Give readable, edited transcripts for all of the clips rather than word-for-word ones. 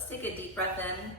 Let's take a deep breath in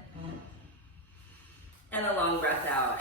and a long breath out.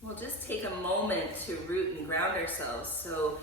We'll just take a moment to root and ground ourselves. So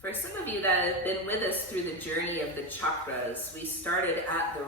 for some of you that have been with us through the journey of the chakras, we started at the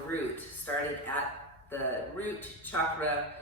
root chakra,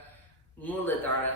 Muladhara,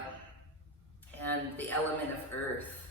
and the element of earth,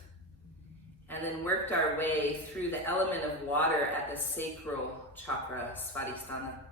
and then worked our way through the element of water at the sacral chakra, Svadhisthana,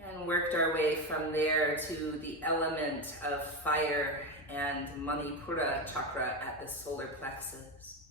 and worked our way from there to the element of fire and Manipura chakra at the solar plexus.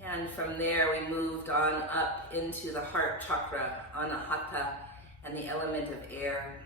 And from there we moved on up into the heart chakra, Anahata, and the element of air.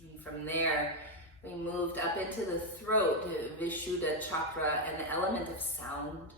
And from there we moved up into the throat, Vishuddha chakra, and the element of sound.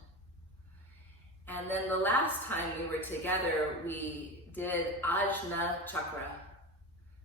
And then the last time we were together, we did Ajna chakra,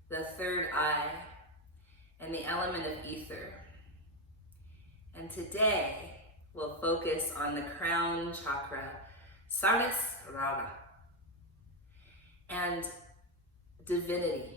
the third eye, and the element of ether. And today, we'll focus on the crown chakra, Sahasrara, and divinity,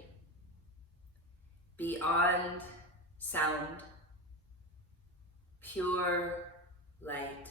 beyond sound, pure light.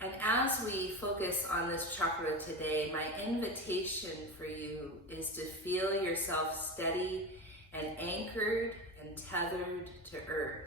And as we focus on this chakra today, my invitation for you is to feel yourself steady and anchored and tethered to earth.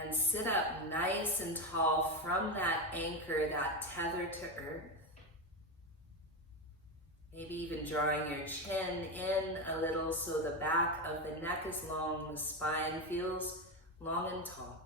And sit up nice and tall from that anchor, that tether to earth. Maybe even drawing your chin in a little so the back of the neck is long, the spine feels long and tall.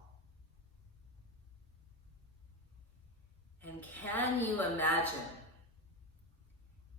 And can you imagine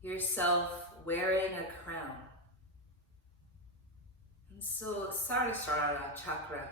yourself wearing a crown? And so Sahasrara chakra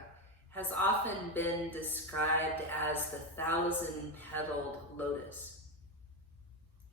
has often been described as the 1,000-petaled lotus.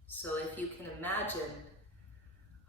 So if you can imagine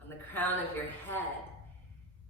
on the crown of your head,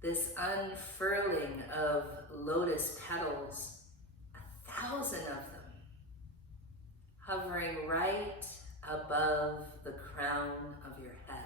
this unfurling of lotus petals, 1,000 of them, hovering right above the crown of your head.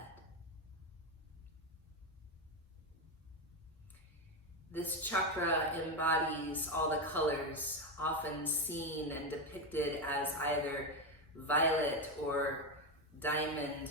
This chakra embodies all the colors, often seen and depicted as either violet or diamond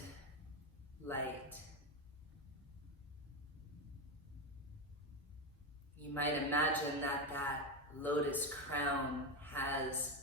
light. You might imagine that that lotus crown has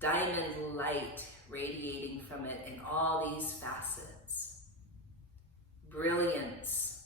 diamond light radiating from it in all these facets. Brilliance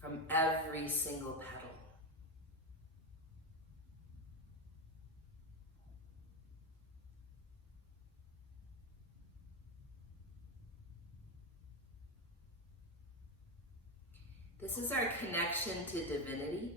from every single petal. This is our connection to divinity,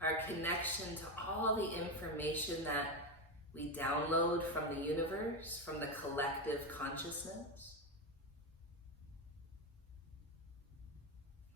our connection to all the information that we download from the universe, from the collective consciousness.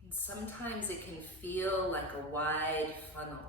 And sometimes it can feel like a wide funnel.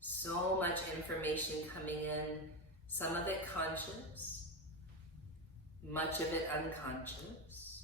So much information coming in, some of it conscious, much of it unconscious,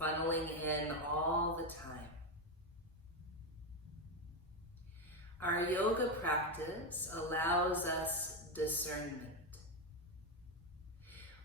funneling in all the time. Our yoga practice allows us discernment.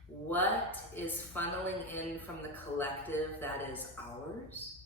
What is funneling in from the collective that is ours,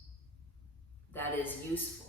that is useful,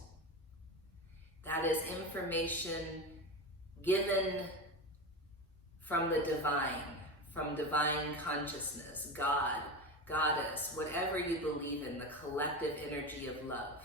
that is information given from the divine, from divine consciousness, God, Goddess, whatever you believe in, the collective energy of love.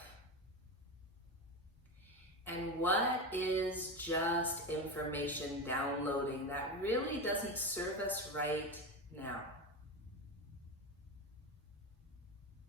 And what is just information downloading that really doesn't serve us right now?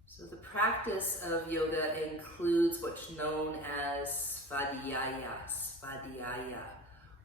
So the practice of yoga includes what's known as svadhyaya,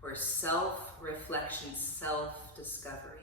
or self-reflection, self-discovery.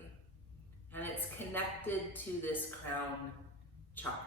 And it's connected to this crown chakra.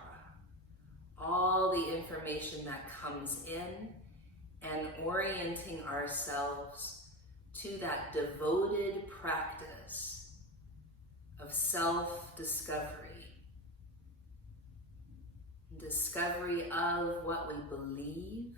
All the information that comes in and orienting ourselves to that devoted practice of self-discovery. Discovery of what we believe,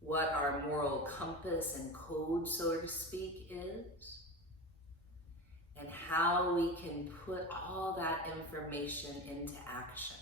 what our moral compass and code, so to speak, is, and how we can put all that information into action.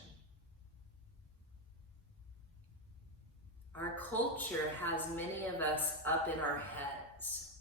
Our culture has many of us up in our heads,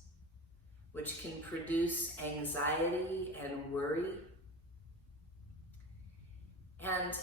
which can produce anxiety and worry. And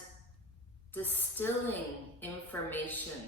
distilling information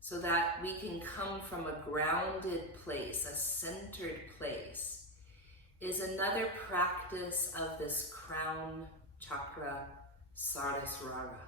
so that we can come from a grounded place, a centered place, is another practice of this crown chakra, Sarasrara.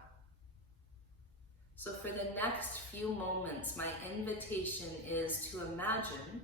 So for the next few moments, my invitation is to imagine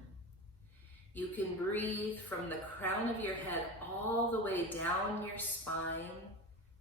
you can breathe from the crown of your head all the way down your spine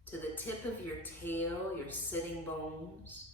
to the tip of your tail, your sitting bones.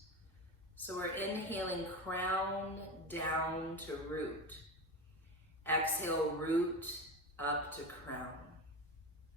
So we're inhaling crown down to root. Exhale, root up to crown.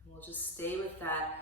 And we'll just stay with that.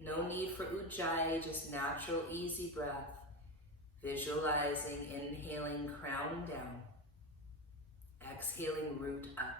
No need for ujjayi, just natural, easy breath. Visualizing, inhaling crown down. Exhaling, root up.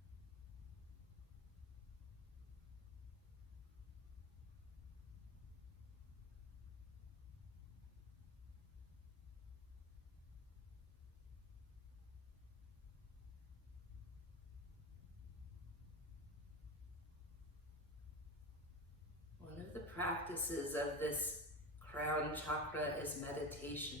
One of the practices of this crown chakra is meditation.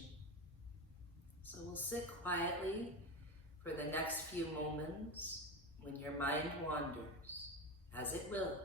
So we'll sit quietly for the next few moments. When your mind wanders, as it will,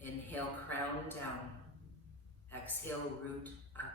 inhale, crown down. Exhale, root up.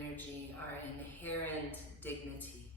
Energy, our inherent dignity,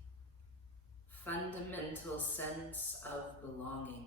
fundamental sense of belonging.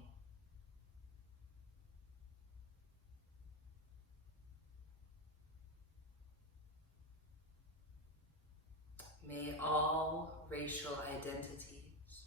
May all racial identities,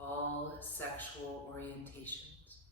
all sexual orientations,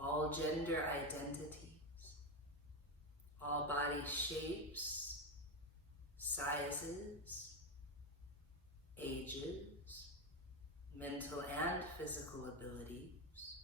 all gender identities, all body shapes, sizes, ages, mental and physical abilities,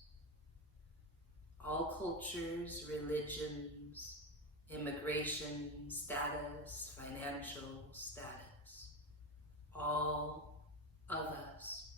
all cultures, religions, immigration status, financial status, all of us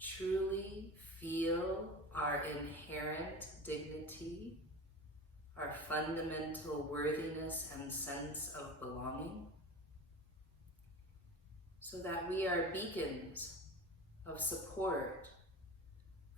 truly feel our inherent dignity, our fundamental worthiness and sense of belonging, so that we are beacons of support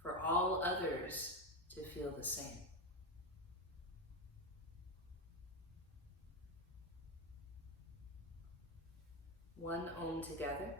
for all others to feel the same. One Om together.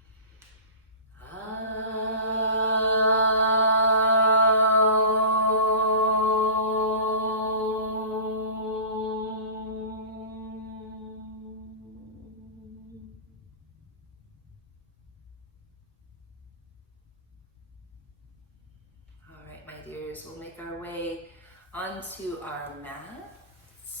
We'll make our way onto our mats.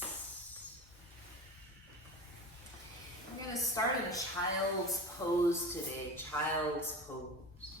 We're going to start in child's pose today, child's pose.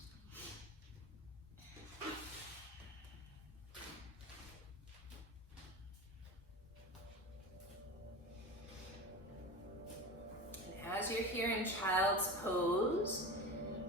And as you're here in child's pose,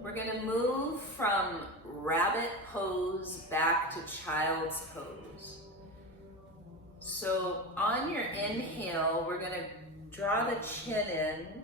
we're going to move from rabbit pose back to child's pose. So on your inhale, we're going to draw the chin in,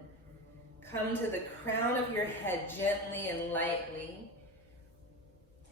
come to the crown of your head gently and lightly,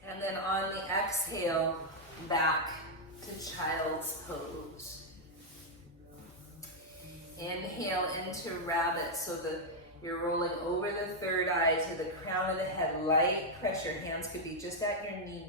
and then on the exhale, back to child's pose. Inhale into rabbit, so you're rolling over the third eye to the crown of the head, light pressure, hands could be just at your knees.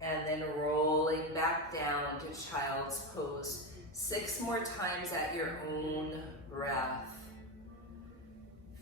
And then rolling back down to child's pose. 6 more times at your own breath.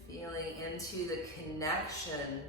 Feeling into the connection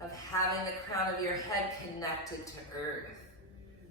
of having the crown of your head connected to earth.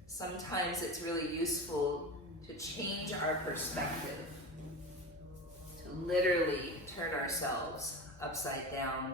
Sometimes it's really useful to change our perspective. Literally turn ourselves upside down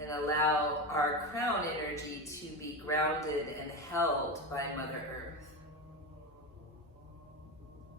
and allow our crown energy to be grounded and held by Mother Earth.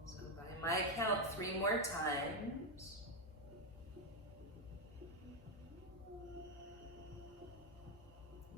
So by my count, 3 more times.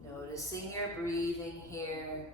Noticing your breathing here.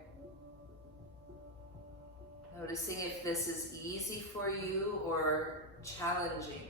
Noticing if this is easy for you or challenging.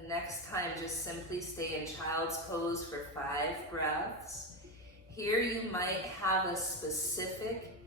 The next time, just simply stay in child's pose for 5 breaths. Here you might have a specific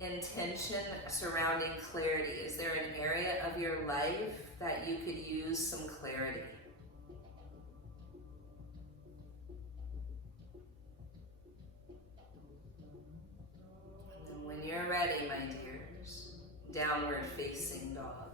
intention surrounding clarity. Is there an area of your life that you could use some clarity? When you're ready, my dears, downward facing dog.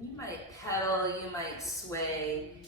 You might pedal, you might sway,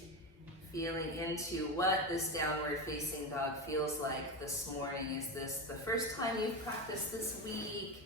feeling into what this downward facing dog feels like this morning. Is this the first time you've practiced this week?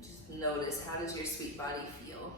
Just notice, how does your sweet body feel?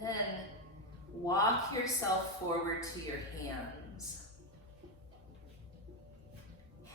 Then walk yourself forward to your hands.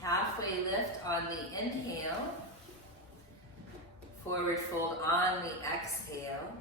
Halfway lift on the inhale. Forward fold on the exhale.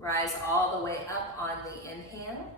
Rise all the way up on the inhale.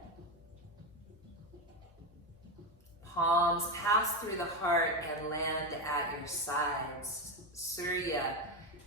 Palms pass through the heart and land at your sides. Surya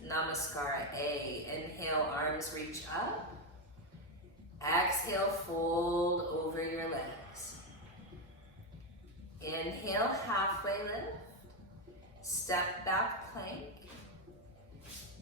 Namaskara A. Inhale, arms reach up. Exhale, fold over your legs. Inhale, halfway lift. Step back plank.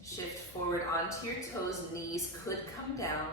Shift forward onto your toes. Knees could come down.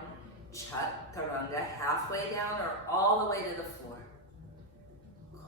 Chaturanga, halfway down or all the way to the floor.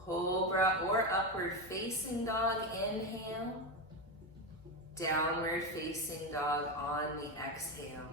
Cobra or upward facing dog, inhale. Downward facing dog on the exhale.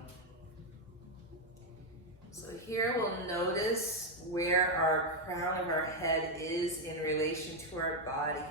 So here we'll notice where our crown of our head is in relation to our body.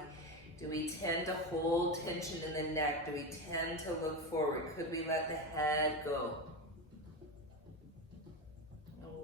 Do we tend to hold tension in the neck? Do we tend to look forward? Could we let the head go?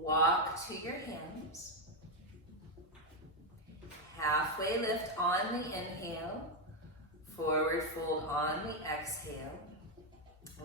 Walk to your hands. Halfway lift on the inhale. Forward fold on the exhale.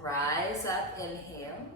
Rise up, inhale.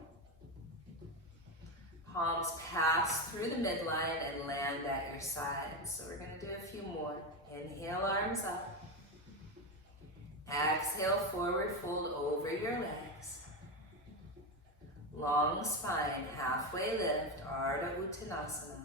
Palms pass through the midline and land at your sides. So we're going to do a few more. Inhale, arms up. Exhale, forward fold over your legs. Long spine, halfway lift, Ardha Uttanasana.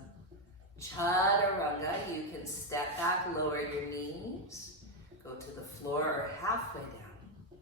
Chaturanga, you can step back, lower your knees, go to the floor or halfway down.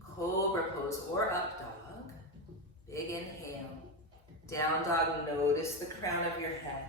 Cobra pose or up dog. Big inhale. Down dog, notice the crown of your head.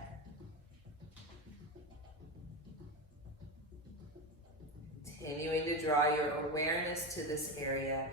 Continuing to draw your awareness to this area.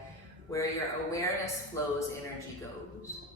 Where your awareness flows, energy goes.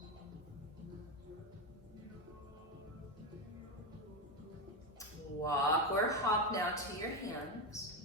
Walk or hop now to your hands.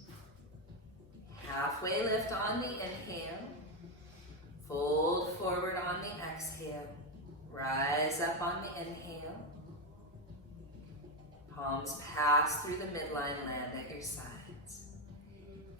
Halfway lift on the inhale. Fold forward on the exhale. Rise up on the inhale. Palms pass through the midline, land at your sides.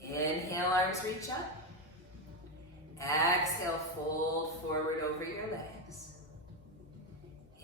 Inhale, arms reach up. Exhale, fold forward over your legs.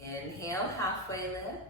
Inhale, halfway lift.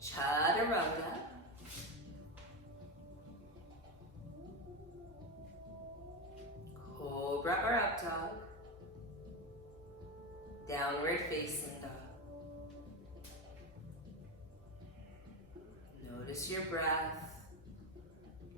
Chaturanga. Cobra or up dog. Downward facing dog. Notice your breath.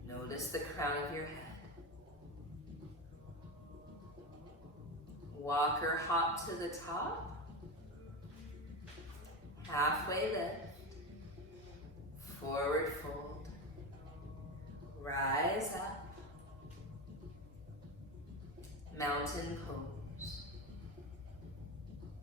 Notice the crown of your head. Walk or hop to the top. Halfway lift. Forward fold. Rise up. Mountain pose.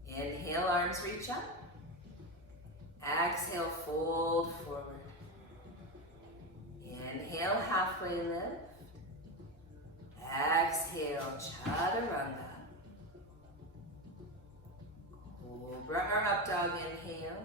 Inhale, arms reach up. Exhale, fold forward. Inhale, halfway lift. Exhale, chaturanga. Cobra or up dog, inhale.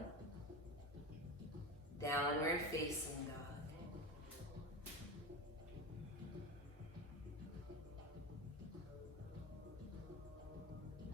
Downward facing dog.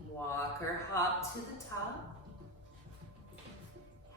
Walk or hop to the top.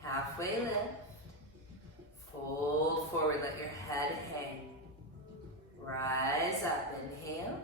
Halfway lift. Fold forward, let your head hang. Rise up, inhale.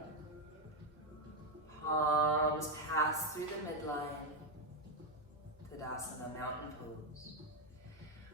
Palms pass through the midline. Tadasana, mountain pose.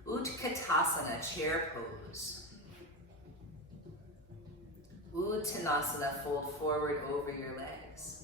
Utkatasana, chair pose. Uttanasana, fold forward over your legs.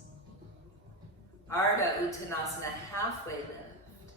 Ardha Uttanasana, halfway lift.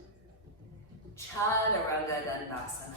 Chaturanga Dandasana.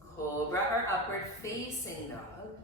Cobra or upward facing dog.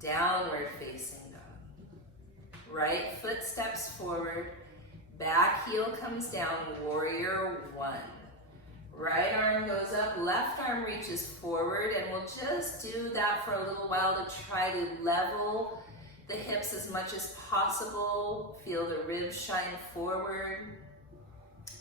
Downward facing dog. Right foot steps forward. Back heel comes down, warrior one. Right arm goes up, left arm reaches forward, and we'll just do that for a little while to try to level the hips as much as possible. Feel the ribs shine forward.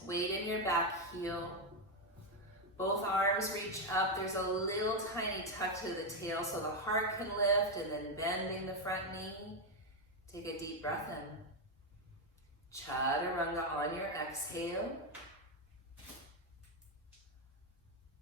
Weight in your back heel. Both arms reach up. There's a little tiny tuck to the tail so the heart can lift, and then bending the front knee. Take a deep breath in. Chaturanga on your exhale.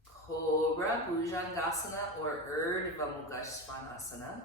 Cobra, Bhujangasana or Urdhva Mukha Svanasana.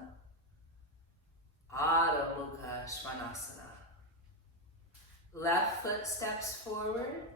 Adho Mukha Svanasana. Left foot steps forward.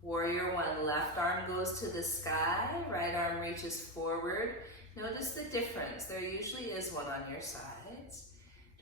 Warrior one, left arm goes to the sky, right arm reaches forward. Notice the difference. There usually is one on your sides.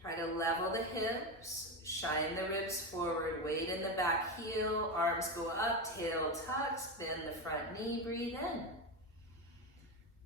Try to level the hips, shine the ribs forward, weight in the back heel, arms go up, tail tucks, bend the front knee, breathe in.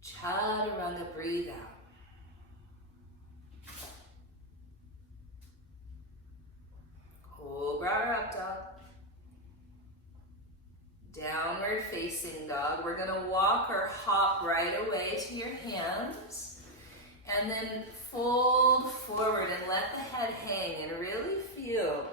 Chaturanga, breathe out. Cobra or up dog. Downward facing dog. We're gonna walk or hop right away to your hands. And then fold forward and let the head hang and really feel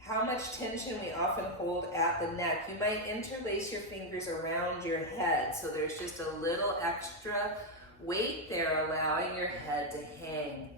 how much tension we often hold at the neck. You might interlace your fingers around your head, so there's just a little extra weight there, allowing your head to hang.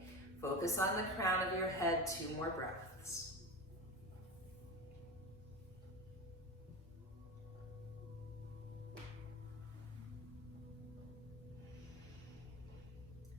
Focus on the crown of your head, 2 more breaths.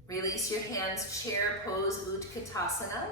Release your hands, chair pose, Utkatasana.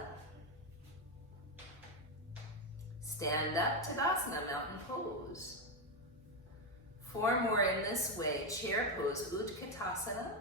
Stand up, Tadasana, mountain pose. 4 more in this way. Chair pose, Utkatasana.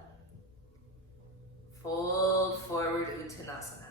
Fold forward, Uttanasana.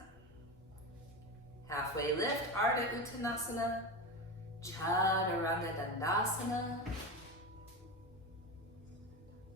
Halfway lift, Ardha Uttanasana. Chaturanga Dandasana.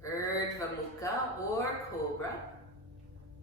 Urdhva Mukha or Cobra.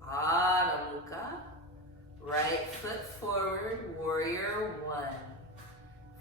Adha Mukha. Right foot forward, Warrior 1.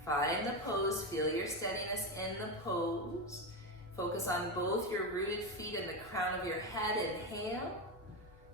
Find the pose, feel your steadiness in the pose. Focus on both your rooted feet and the crown of your head. Inhale.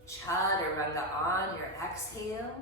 Chaturanga on your exhale.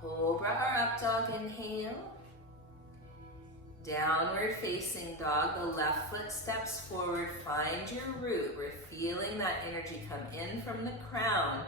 Cobra or up dog, inhale. Downward facing dog, the left foot steps forward, find your root. We're feeling that energy come in from the crown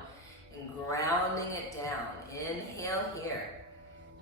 and grounding it down. Inhale here.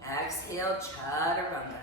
Exhale, chaturanga.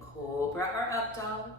Cobra or up dog.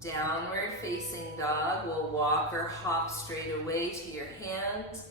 Downward facing dog, we'll walk or hop straight away to your hands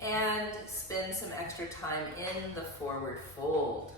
and spend some extra time in the forward fold.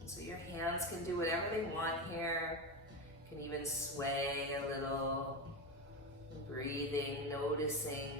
And so your hands can do whatever they want here. You can even sway a little, breathing, noticing.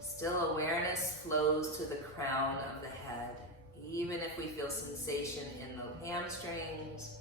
Still awareness flows to the crown of the head, even if we feel sensation in the hamstrings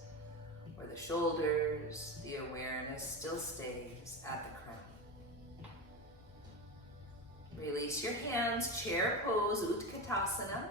or the shoulders, the awareness still stays at the crown. Release your hands, chair pose, Utkatasana.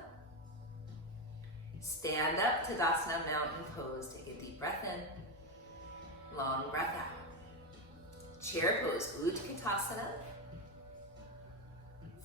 Stand up, Tadasana, mountain pose. Take a deep breath in, long breath out. Chair pose, Utkatasana.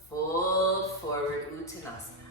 Fold forward, Uttanasana.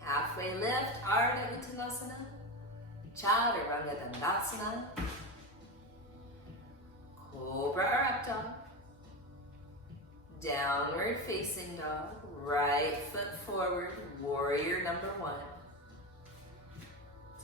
Halfway lift, Ardha Uttanasana. Chaturanga Dandasana. Cobra or up dog. Downward facing dog. Right foot forward, warrior number 1.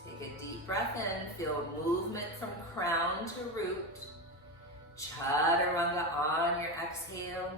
Take a deep breath in, feel movement from crown to root. Chaturanga on your exhale.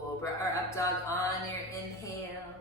Cobra or up dog on your inhale.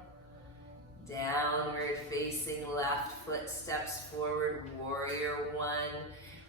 Downward facing left foot steps forward, warrior 1.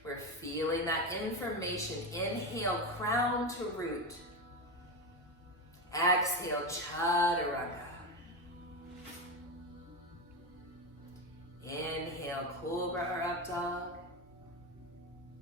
We're feeling that information. Inhale, crown to root. Exhale, chaturanga. Inhale, cobra or up dog.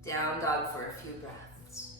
Down dog for a few breaths.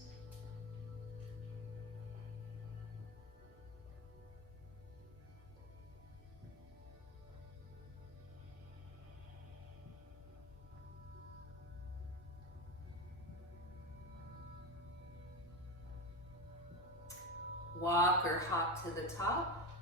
Walk or hop to the top.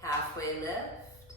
Halfway lift.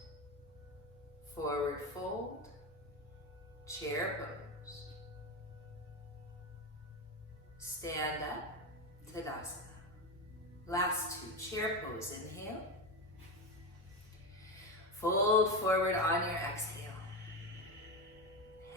Forward fold. Chair pose. Stand up. Tadasana. Last 2. Chair pose. Inhale. Fold forward on your exhale.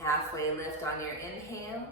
Halfway lift on your inhale.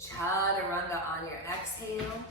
Chaturanga on your exhale.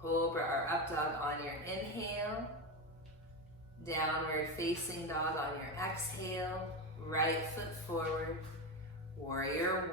Cobra or up dog on your inhale. Downward facing dog on your exhale. Right foot forward. Warrior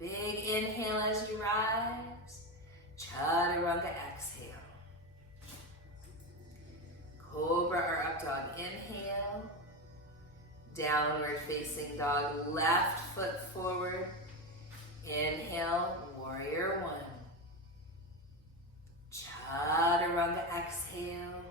1. Big inhale as you rise. Chaturanga exhale. Cobra or up dog inhale. Downward facing dog, left foot forward. Inhale, warrior 1. Chaturanga exhale.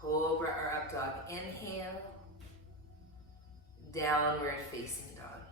Cobra or up dog inhale. Downward facing dog.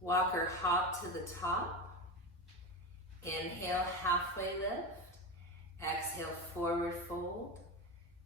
Walk or hop to the top. Inhale, halfway lift. Exhale, forward fold.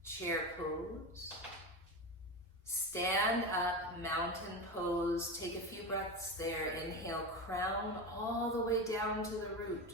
Chair pose. Stand up, mountain pose. Take a few breaths there. Inhale, crown all the way down to the root.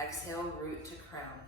Exhale, root to crown.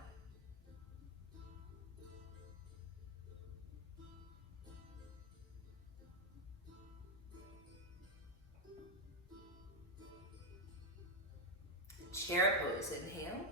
Chair pose, inhale.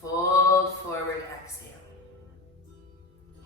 Fold forward, exhale.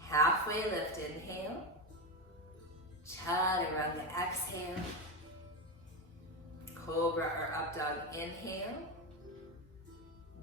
Halfway lift, inhale. Chaturanga, exhale. Cobra or up dog, inhale.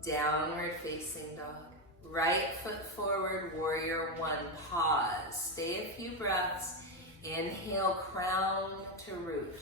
Downward facing dog. Right foot forward, warrior one, pause. Stay a few breaths. Inhale, crown to root.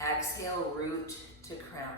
Exhale, root to crown.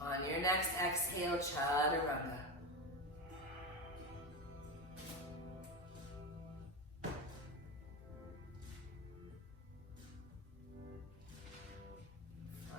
On your next exhale, chaturanga.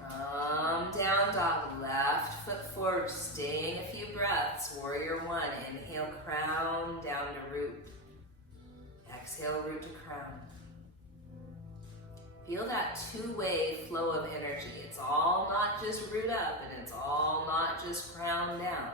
From down dog, left foot forward, staying a few breaths. Warrior one, inhale, crown, down to root. Exhale, root to crown. Feel that two-way flow of energy. It's all not just root up, and it's all not just crown down.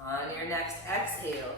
On your next exhale,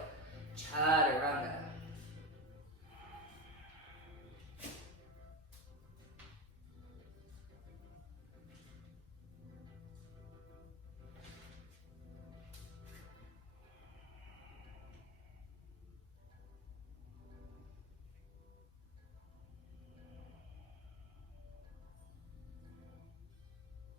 chaturanga.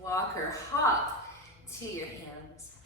Walk or hop to your hands.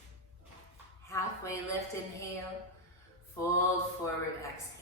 Halfway lift, inhale. Fold forward, exhale.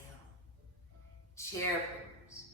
Chair pose.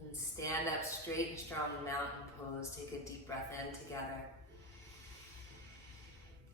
And stand up straight and strong, mountain pose. Take a deep breath in together.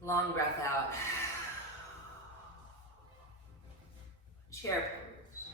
Long breath out. Chair pose.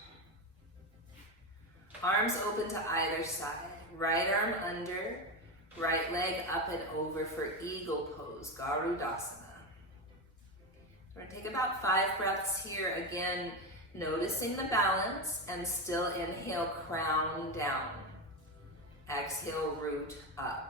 Arms open to either side. Right arm under. Right leg up and over for eagle pose, Garudasana. We're gonna take about 5 breaths here. Again, noticing the balance, and still inhale, crown down. Exhale, root up.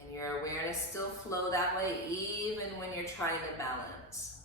And your awareness still flow that way even when you're trying to balance.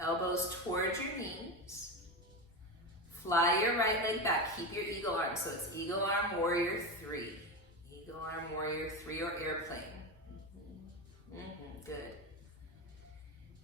Elbows towards your knees. Fly your right leg back. Keep your eagle arm. So it's eagle arm, warrior 3. Eagle arm, warrior 3, or airplane. Good.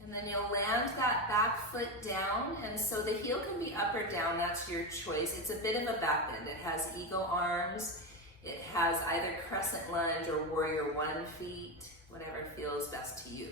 And then you'll land that back foot down, and so the heel can be up or down, that's your choice. It's a bit of a back bend. It has eagle arms, it has either crescent lunge or warrior 1 feet, whatever feels best to you.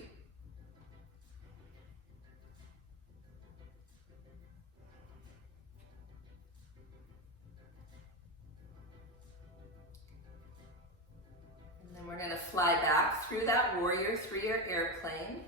And then we're gonna fly back through that warrior 3 or airplane.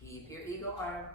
Keep your eagle arms.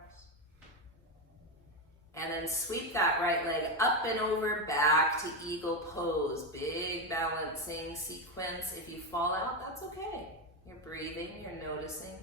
And then sweep that right leg up and over, back to eagle pose. Big balancing sequence. If you fall out, that's okay. You're breathing, you're noticing.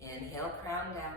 Inhale, crown down.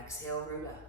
Exhale, root up.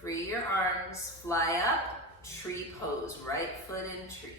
Free your arms, fly up, tree pose, right foot in tree.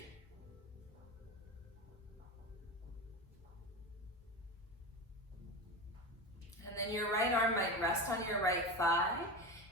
And then your right arm might rest on your right thigh.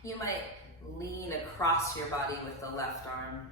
You might lean across your body with the left arm.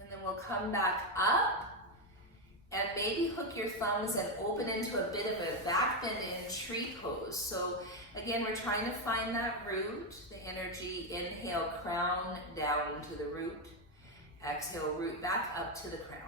And then we'll come back up. And maybe hook your thumbs and open into a bit of a back bend in tree pose. So again, we're trying to find that root, the energy. Inhale, crown down to the root. Exhale, root back up to the crown.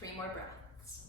3 more breaths.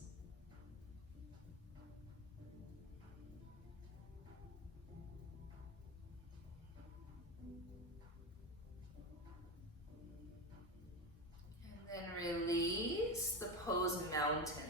And then release the pose mountain.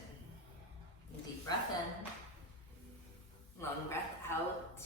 Deep breath in, long breath out.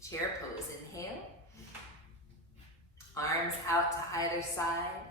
Chair pose, inhale. Arms out to either side.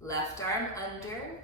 Left arm under,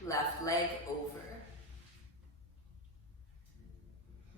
left leg over.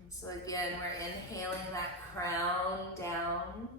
And so again, we're inhaling that crown down.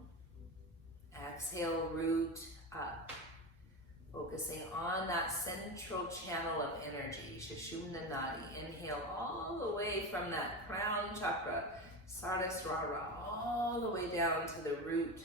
Exhale, root up. Focusing on that central channel of energy, Sushumna Nadi. Inhale all the way from that crown chakra, Saraswara, all the way down to the root,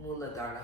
Muladhara.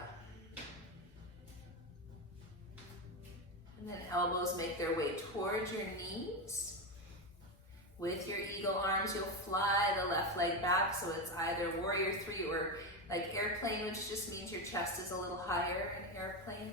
And then elbows make their way towards your knees. With your eagle arms, you'll fly the left leg back, so it's either warrior 3 or like airplane, which just means your chest is a little higher in airplane.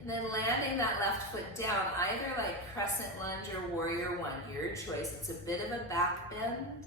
And then landing that left foot down, either like crescent lunge or warrior 1, your choice. It's a bit of a back bend,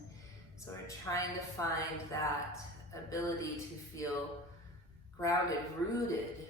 so we're trying to find that ability to feel grounded, rooted,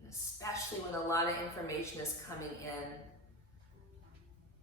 and especially when a lot of information is coming in.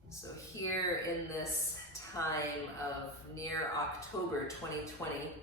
So here in this time of near October 2020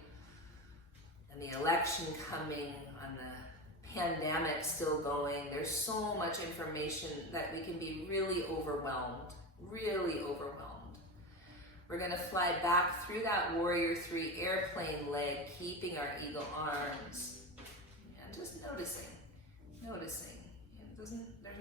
and the election coming and the pandemic still going, there's so much information that we can be really overwhelmed, really overwhelmed. We're gonna fly back through that warrior 3 airplane leg, keeping our eagle arms and just noticing. There's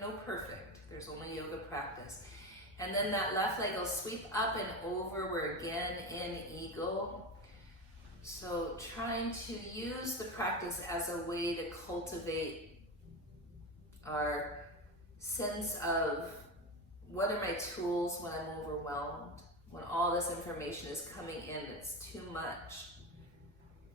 no perfect, there's only yoga practice. And then that left leg will sweep up and over. We're again in eagle. So trying to use the practice as a way to cultivate our sense of what are my tools when I'm overwhelmed, when all this information is coming in, it's too much.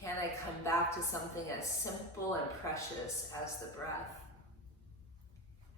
Can I come back to something as simple and precious as the breath?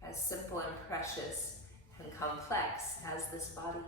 As simple and precious and complex as this body.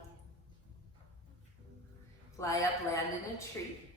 Fly up, land in a tree.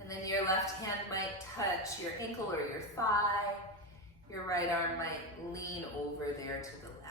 And then your left hand might touch your ankle or your thigh. Your right arm might lean over there to the left.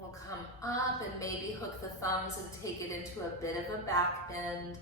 We'll come up and maybe hook the thumbs and take it into a bit of a back bend.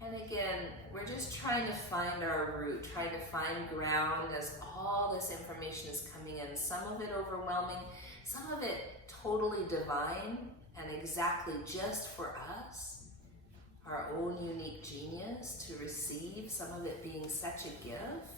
And again, we're just trying to find our root, trying to find ground as all this information is coming in. Some of it overwhelming, some of it totally divine and exactly just for us, our own unique genius to receive, some of it being such a gift.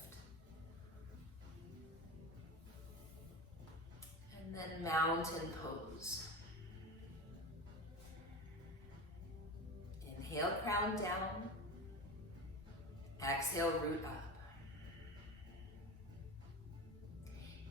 And then mountain pose. Inhale, crown down. Exhale, root up.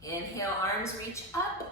Inhale, arms reach up.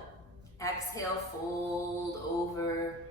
Exhale, fold over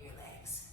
your legs.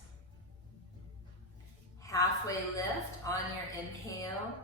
Halfway lift on your inhale.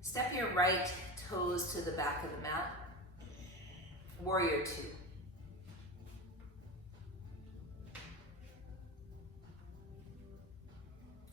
Step your right toes to the back of the mat. Warrior 2.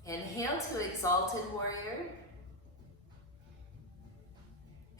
Inhale to exalted warrior.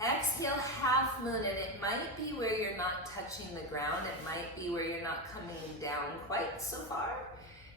Exhale, half moon, and it might be where you're not touching the ground. It might be where you're not coming down quite so far.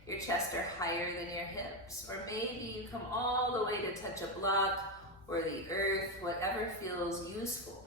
Your chest are higher than your hips, or maybe you come all the way to touch a block or the earth, whatever feels useful.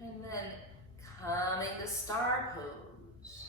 And then coming to star pose.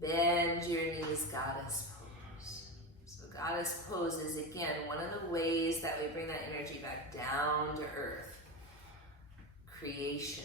Bend your knees, goddess pose. So goddess pose is again one of the ways that we bring that energy back down to earth. Creation.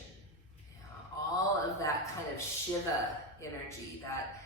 all of that kind of Shiva energy, that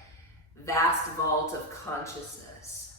vast vault of consciousness,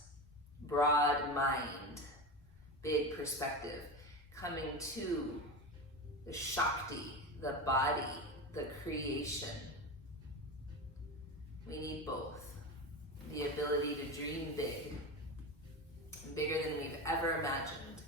broad mind, big perspective, coming to the Shakti, the body, the creation. We need both. The ability to dream big, bigger than we've ever imagined,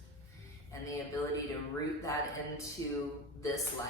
and the ability to root that into this life,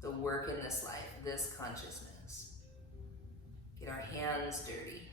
the work in this life, this consciousness. Get our hands dirty.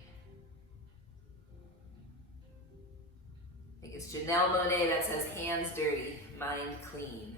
I think it's Janelle Monáe that says, hands dirty, mind clean.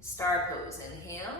Star pose, inhale.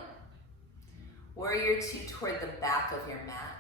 Warrior two toward the back of your mat.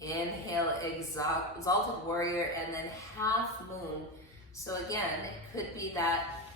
Inhale, exalted warrior, and then half moon. So again, it could be that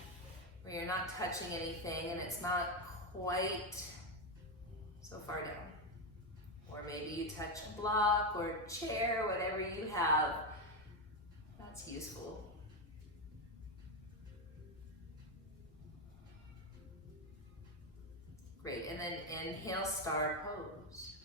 where you're not touching anything and it's not quite so far down. Or maybe you touch a block or a chair, whatever you have. That's useful. Great, and then inhale, star pose.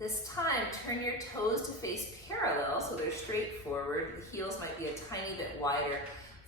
This time, turn your toes to face parallel, so they're straight forward. The heels might be a tiny bit wider.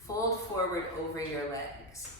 Fold forward over your legs.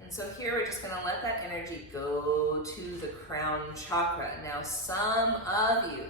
And so here we're just gonna let that energy go to the crown chakra. Now, some of you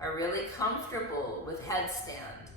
are really comfortable with headstand,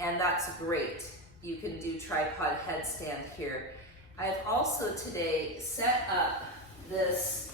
and that's great. You can do tripod headstand here. I've also today set up this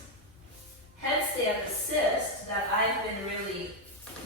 headstand assist that I've been really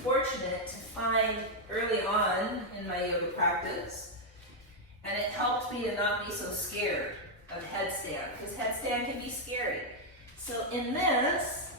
fortunate to find early on in my yoga practice. And it helped me to not be so scared of headstand, because headstand can be scary. So in this,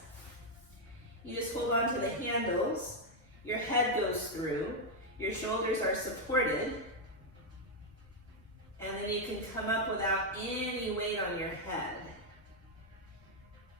you just hold on to the handles, your head goes through, your shoulders are supported, and then you can come up without any weight on your head.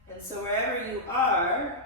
And so wherever you are,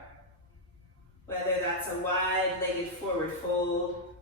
whether that's a wide-legged forward fold,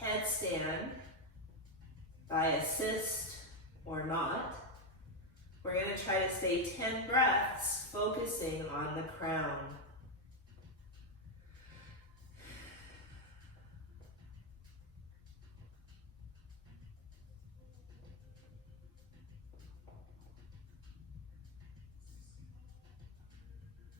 headstand, by assist or not, we're going to try to stay 10 breaths focusing on the crown.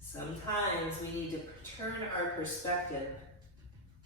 Sometimes we need to turn our perspective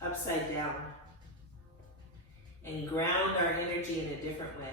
upside down and ground our energy in a different way.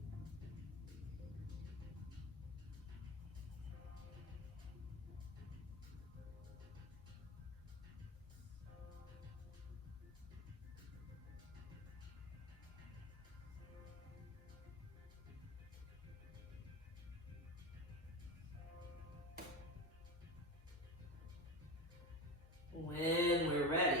When we're ready,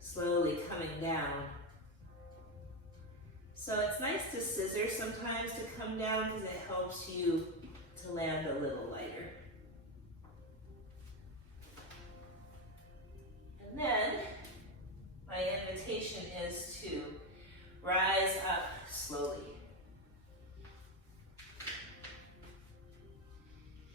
slowly coming down. So it's nice to scissor sometimes to come down because it helps you to land a little lighter. And then my invitation is to rise up slowly.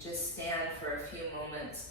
Just stand for a few moments,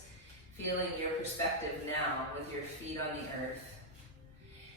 feeling your perspective now with your feet on the earth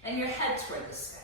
and your head toward the sky.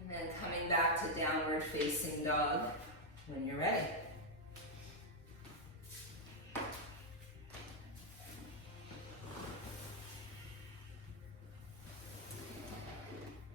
And then coming back to downward facing dog when you're ready.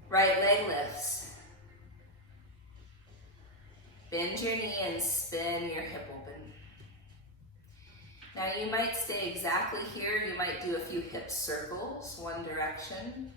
Right leg lifts. Bend your knee and spin your hip open. Now you might stay exactly here. You might do a few hip circles, one direction.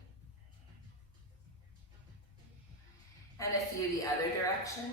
And a few the other direction.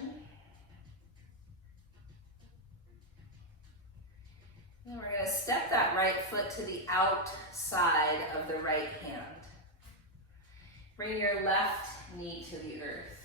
And we're going to step that right foot to the outside of the right hand. Bring your left knee to the earth.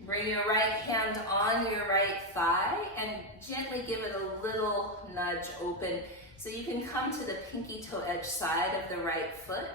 Bring your right hand on your right thigh and gently give it a little nudge open so you can come to the pinky toe edge side of the right foot.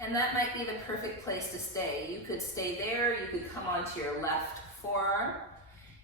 And that might be the perfect place to stay. You could stay there, you could come onto your left forearm.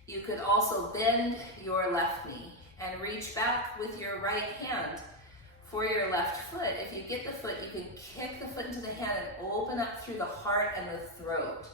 You could also bend your left knee and reach back with your right hand for your left foot. If you get the foot, you can kick the foot into the hand and open up through the heart and the throat.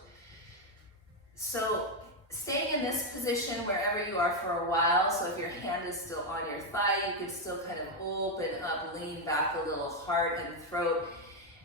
So staying in this position wherever you are for a while, so if your hand is still on your thigh, you could still kind of open up, lean back a little, heart and throat.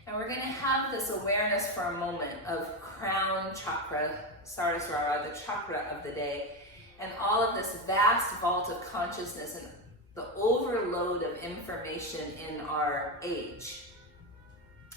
And we're going to have this awareness for a moment of crown chakra, Saraswara, the chakra of the day, and all of this vast vault of consciousness and the overload of information in our age,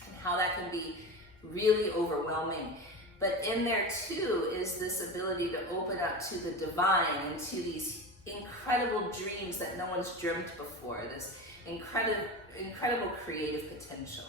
and how that can be really overwhelming. But in there too is this ability to open up to the divine and to these incredible dreams that no one's dreamt before, this incredible creative potential.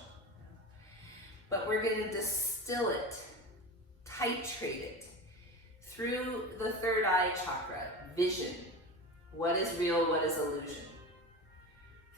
But we're going to distill it, titrate it through the third eye chakra, vision. What is real, what is illusion?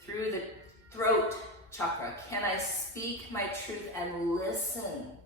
Through the throat chakra, can I speak my truth and listen?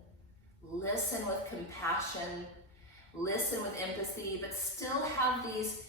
Listen with compassion, listen with empathy, but still have this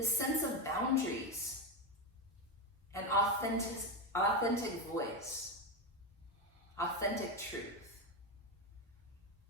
sense of boundaries and authentic voice, authentic truth.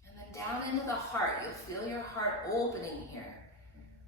And then down into the heart, you'll feel your heart opening here.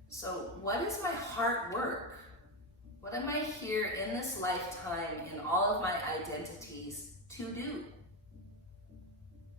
So what is my heart work? What am I here in this lifetime, in all of my identities, to do?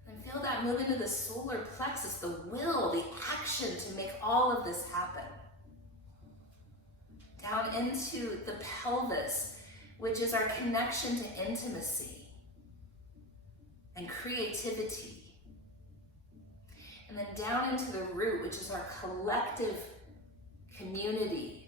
And feel that move into the solar plexus, the will, the action to make all of this happen. Down into the pelvis, which is our connection to intimacy and creativity. And then down into the root, which is our collective community,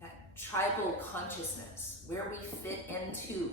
that tribal consciousness, where we fit into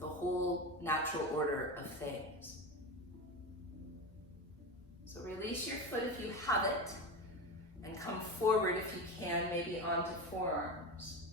the whole natural order of things. So release your foot if you have it, and come forward if you can, maybe onto forearms.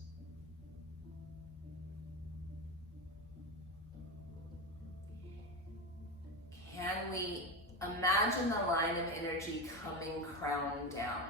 Can we imagine the line of energy coming crown down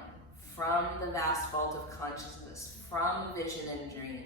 from the vast vault of consciousness, from vision and dreams,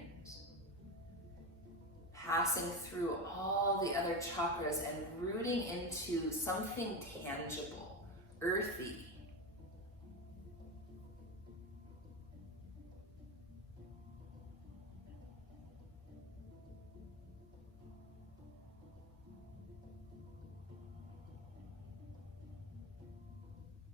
passing through all the other chakras and rooting into something tangible, earthy.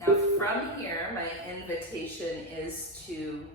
Now from here, my invitation is to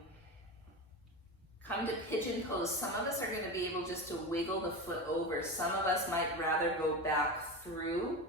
come to pigeon pose. Some of us are going to be able just to wiggle the foot over. Some of us might rather go back through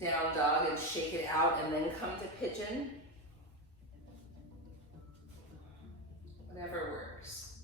down dog and shake it out and then come to pigeon. Whatever works.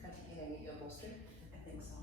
Can I get you a bolster? I think so.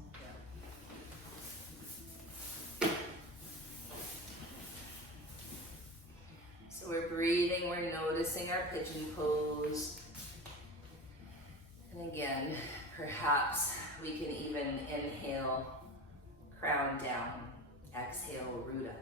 So we're breathing, we're noticing our pigeon pose. And again, perhaps we can even inhale, crown down, exhale, root up.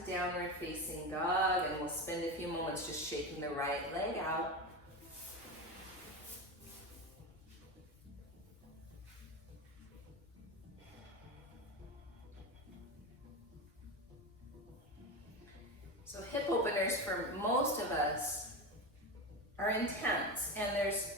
to downward facing dog, and we'll spend a few moments just shaking the right leg out. So hip openers for most of us are intense, and there's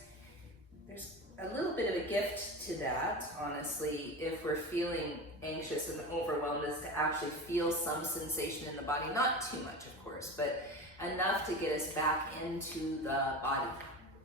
a little bit of a gift to that, honestly, if we're feeling anxious and overwhelmed, is to actually feel some sensation in the body. Not too much, of course, but enough to get us back into the body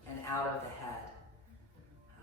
and out of the head.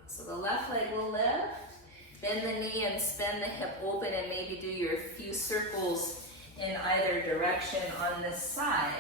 So the left leg will lift, bend the knee and spin the hip open, and maybe do your few circles in either direction on this side.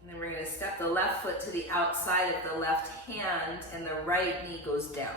And then we're going to step the left foot to the outside of the left hand, and the right knee goes down.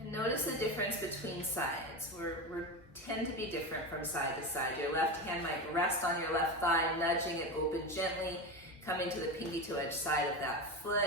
And notice the difference between sides. We tend to be different from side to side. Your left hand might rest on your left thigh, nudging it open gently, coming to the pinky toe edge side of that foot.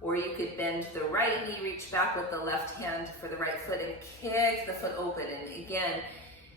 Or you could bend the right knee, reach back with the left hand for the right foot, and kick the foot open. And again,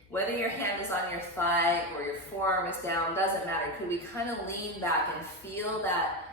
whether your hand is on your thigh or your forearm is down, doesn't matter. Could we kind of lean back and feel that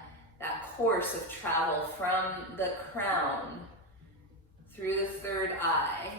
course of travel from the crown through the third eye,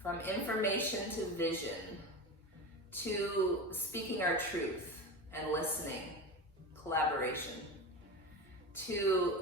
from information to vision, to speaking our truth and listening, collaboration, to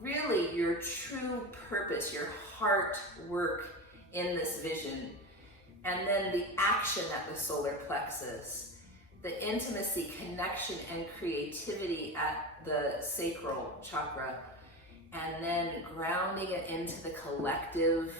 really your true purpose, your heart work in this vision, and then the action at the solar plexus, the intimacy, connection, and creativity at the sacral chakra, and then grounding it into the collective,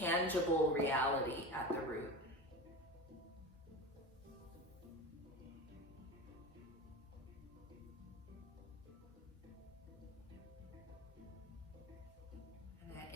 tangible reality at the root.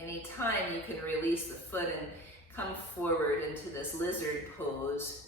Any time you can release the foot and come forward into this lizard pose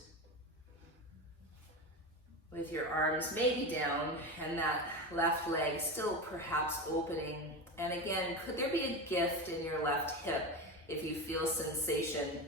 with your arms maybe down and that left leg still perhaps opening. And again, could there be a gift in your left hip if you feel sensation?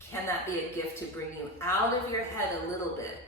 Can that be a gift to bring you out of your head a little bit,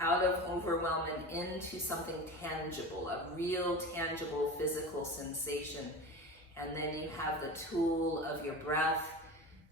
out of overwhelm and into something tangible, a real tangible physical sensation? And then you have the tool of your breath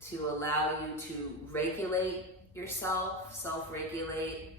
to allow you to regulate yourself, self-regulate,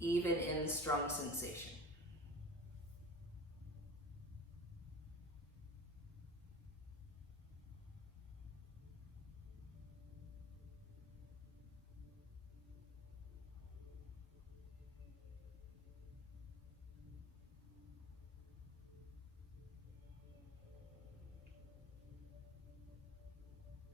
even in strong sensation.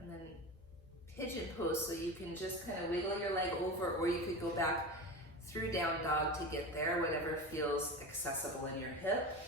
And then pigeon pose, so you can just kind of wiggle your leg over, or you could go back through down dog to get there, whatever feels accessible in your hip.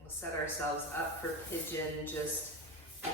We'll set ourselves up for pigeon, just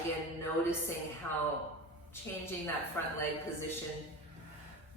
again noticing how changing that front leg position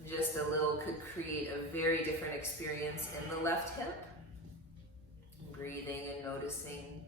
just a little could create a very different experience in the left hip. Breathing and noticing.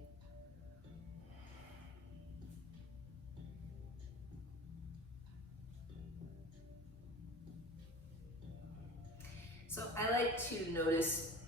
So I like to notice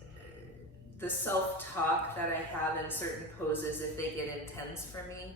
the self-talk that I have in certain poses if they get intense for me.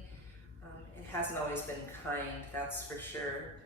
It hasn't always been kind, that's for sure.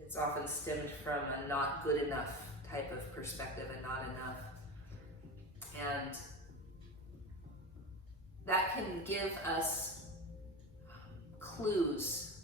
It's often stemmed from a not good enough type of perspective, and not enough. And that can give us clues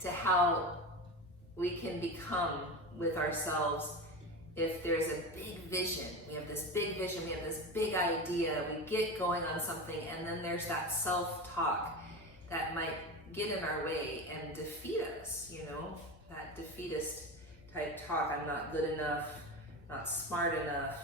to how we can become with ourselves. If there's a big vision, we have this big vision, we have this big idea, we get going on something, and then there's that self-talk that might get in our way and defeat us, you know, that defeatist type talk. I'm not good enough, not smart enough,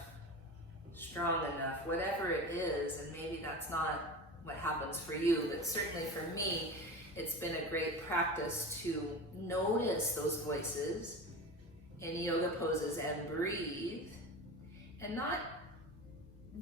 strong enough, whatever it is. And maybe that's not what happens for you, but certainly for me, it's been a great practice to notice those voices in yoga poses and breathe, and not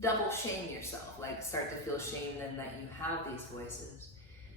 double shame yourself, like start to feel shame then that you have these voices.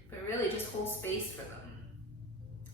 But really just hold space for them,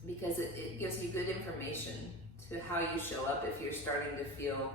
because it gives you good information to how you show up if you're starting to feel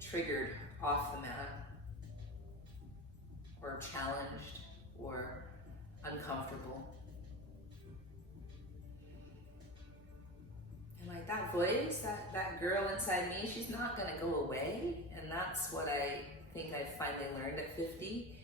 triggered off the mat, or challenged, or uncomfortable. And like that voice, that girl inside me, she's not gonna go away. And that's what I think I finally learned at 50.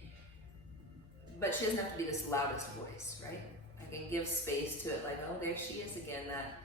But she doesn't have to be this loudest voice, right? I can give space to it, like, oh, there she is again, that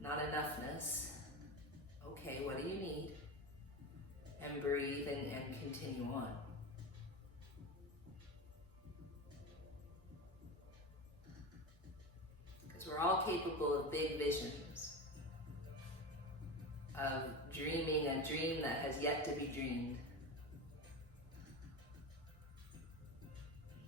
not enoughness. Okay, what do you need? And breathe and continue on. Because we're all capable of big visions, of dreaming a dream that has yet to be dreamed.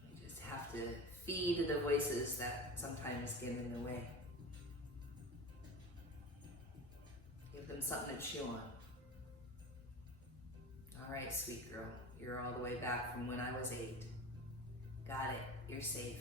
We just have to feed the voices that sometimes get in the way. Give them something to chew on. All right, sweet girl, you're all the way back from when I was 8. Got it, you're safe.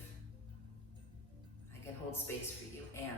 I can hold space for you and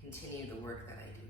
continue the work that I do.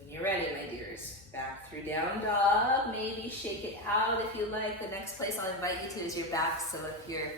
When you're ready, my dears, back through down dog. Maybe shake it out if you like. The next place I'll invite you to is your back. So if you're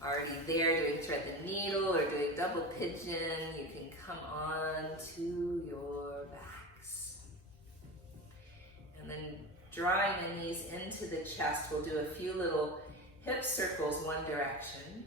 already there doing thread the needle or doing double pigeon, you can come on to your backs. And then drawing the knees into the chest, we'll do a few little hip circles one direction,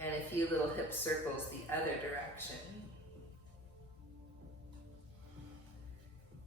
and a few little hip circles the other direction.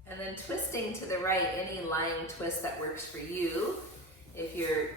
And then twisting to the right, any lying twist that works for you. If your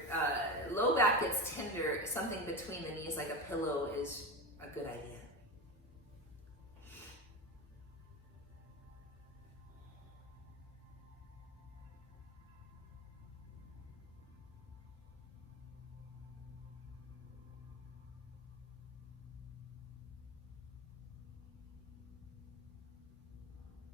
low back gets tender, something between the knees like a pillow is a good idea.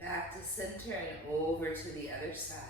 Back to center and over to the other side.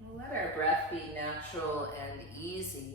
We'll let our breath be natural and easy.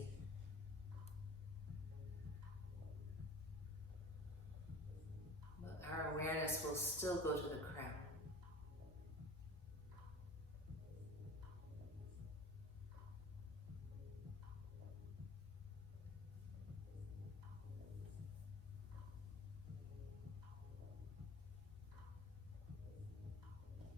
But our awareness will still go to the crown.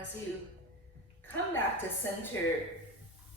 As you come back to center,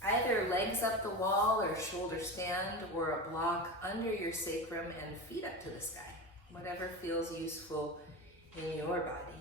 either legs up the wall or shoulder stand or a block under your sacrum and feet up to the sky. Whatever feels useful in your body.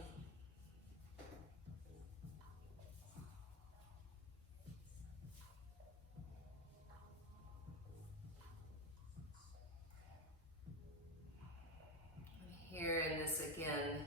And here in this this again,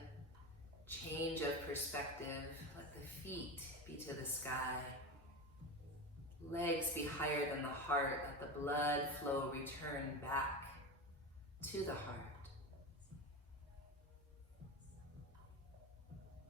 change of perspective. Let the feet be to the sky. Legs be higher than the heart. Let the blood flow return back to the heart.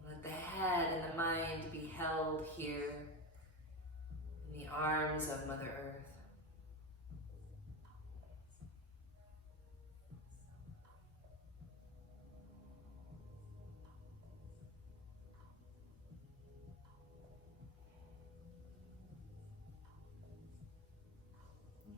Let the head and the mind be held here in the arms of Mother Earth.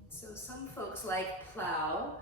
So some folks like plow.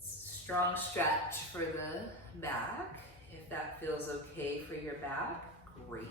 Strong stretch for the back. If that feels okay for your back, great.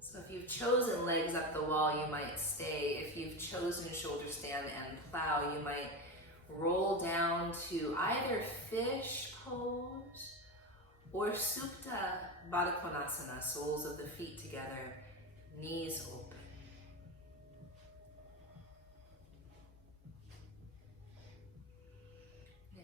So if you've chosen legs up the wall, you might stay. If you've chosen shoulder stand and plow, you might roll down to either fish pose or Supta Baddha Konasana, soles of the feet together, knees open.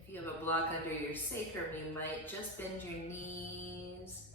If you have a block under your sacrum, you might just bend your knees,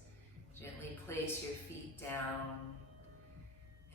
gently place your feet down.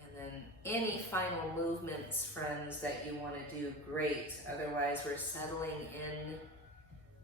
And then any final movements, friends, that you want to do, great. Otherwise, we're settling in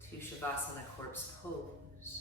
to Shavasana corpse pose.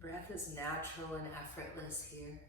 Breath is natural and effortless here.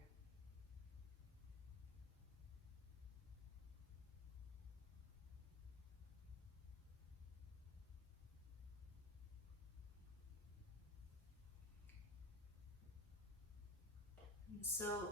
And so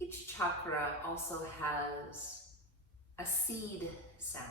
each chakra also has a seed sound.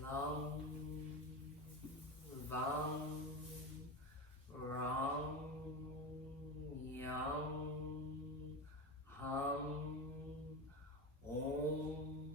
Lum, vam, ram, yam, hum, om,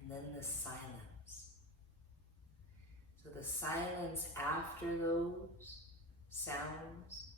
and then the silence. So the silence after those sounds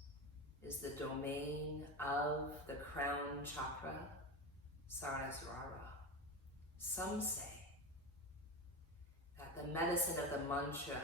is the domain of the crown chakra, Sarasrara. Some say that the medicine of the mantra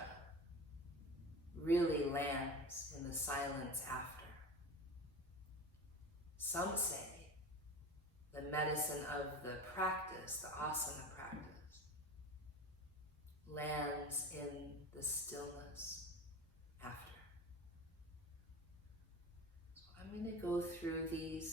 really lands in the silence after. Some say the medicine of the practice, the asana practice, lands in the stillness after. So I'm going to go through these,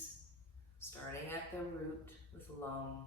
starting at the root with lum,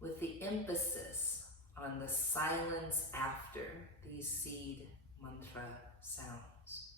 with the emphasis on the silence after these seed mantra sounds.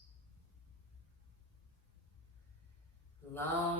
Lam,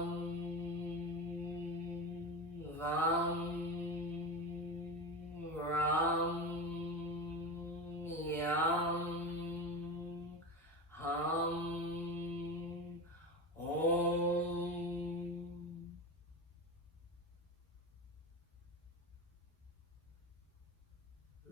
vam, ram, yam, hum, om.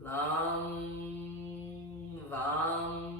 Lam, vam,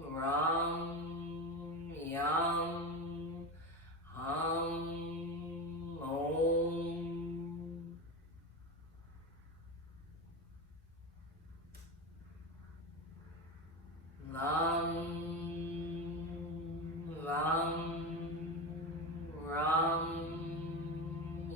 ram, yam, hum, om. Lam, vam, ram,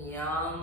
yam,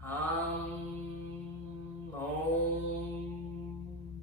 hum, om.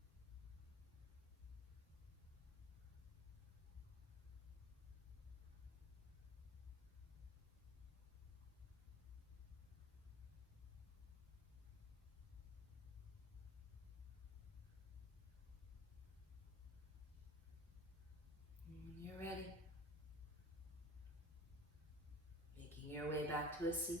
back to a seat.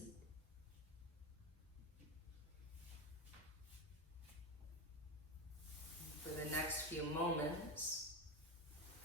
For the next few moments,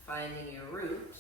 finding your root,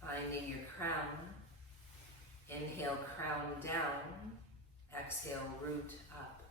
finding your crown. Inhale, crown down. Exhale, root up.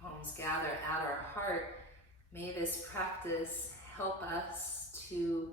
Palms gather at our heart. May this practice help us to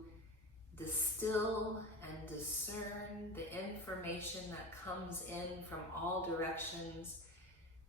distill and discern the information that comes in from all directions,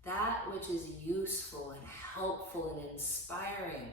that which is useful and helpful and inspiring,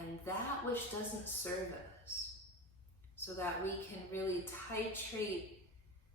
and that which doesn't serve us, so that we can really titrate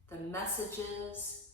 the messages,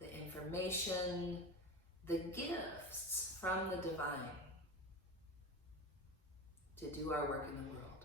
the information, the gifts from the divine to do our work in the world.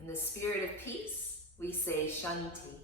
In the spirit of peace, we say Shanti,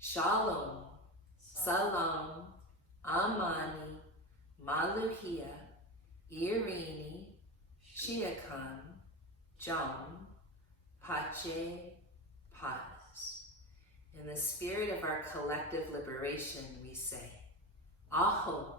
Shalom, Salam, Amani, Maluhia, Irini, Shiakan, Jam, Pache, Paz. In the spirit of our collective liberation, we say Aho,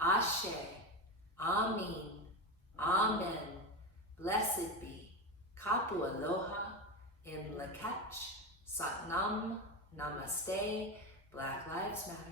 Ashe, Amin, Amen, blessed be, Kapu Aloha, in Lakach, Satnam, Namaste, Black Lives Matter.